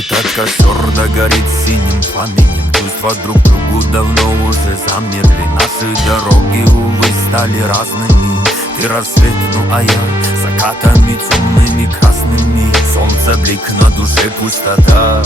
Этот костер догорит синим пламенем. Чувства друг другу давно уже замерли. Наши дороги, увы, стали разными. Ты рассвет, ну а я закатами темными красными. Солнце, блик, на душе пустота,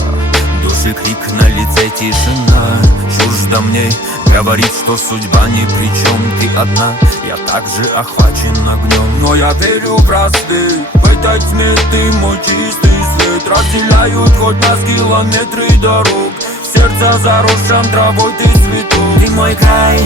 души крик, на лице тишина. Чуждо мне говорит, что судьба ни при чем. Ты одна, я также охвачен огнем. Но я верю в рассвет, в этой тьме ты мой чистый свет. Разделяют хоть нас километры дорог, в сердце заросшем травой ты цветок. Ты мой край,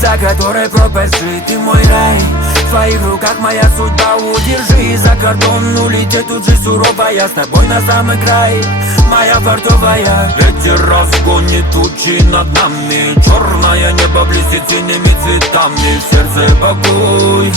за которой пропасть жить, ты мой рай. В твоих руках моя судьба, удержи. За кордон улететь тут же сурово, я с тобой на самый край, моя фартовая. Ветер разгонит тучи над нами, черное небо блестит синими цветами. В сердце покой,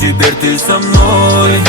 теперь ты со мной.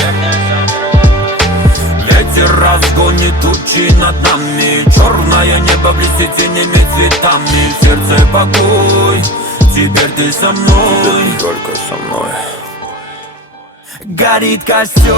Ветер разгонит тучи над нами, черное небо блестит синими цветами. В сердце покой, теперь ты со мной, только со мной. Горит костер,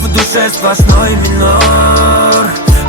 в душе сплошной минор.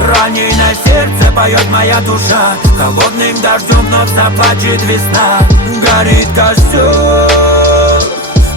Раненое сердце поет моя душа, холодным дождем вновь заплачет весна. Горит костер,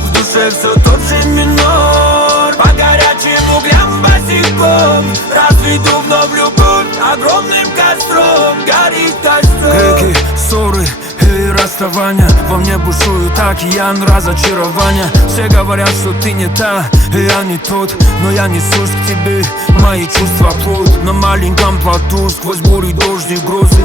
в душе все тот же минор. По горячим углям босиком разведу вновь любовь огромным костром. Горит костер. Реки, ссоры и расставания, во мне бушует океан разочарования. Все говорят, что ты не та, и я не тот, но я несусь к тебе, мои чувства плоть. На маленьком плоту, сквозь бури, дожди, грозы,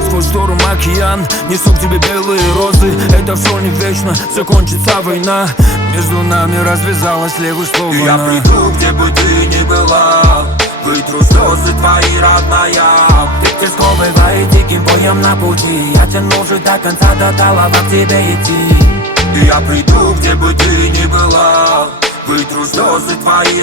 сквозь шторм океан, несу к тебе белые розы. Это все не вечно, закончится война, между нами развязалась левый слово. Я приду, где бы ты ни была, вытру слезы твои, родная. Ветер сковывает диким боем на пути, я тяну же до конца, до талого к тебе идти. Я приду, где бы ты ни была, вытру слезы твои,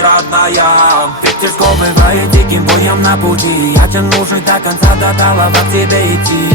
родная. Ветер сковывает диким боем на пути, я тяну же до конца, до талого к тебе идти.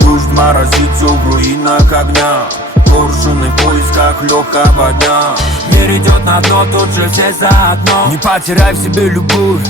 Дождь морозит все в руинах огня, коршуны в поисках легкого дня. Мир идет на дно, тут же все заодно. Не потеряй в себе любовь,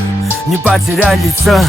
не потеряй лица.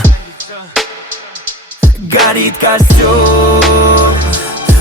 Горит костер,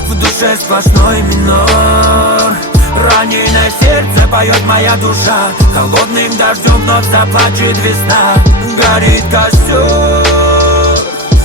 в душе сплошной минор. Раненое сердце поет моя душа, холодным дождем вновь заплачет весна. Горит костер,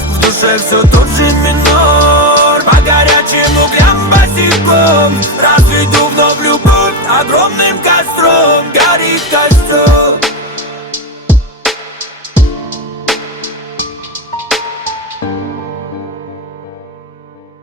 в душе все тот же минор. По горячим углям босиком разведу вновь любовь огромным костром.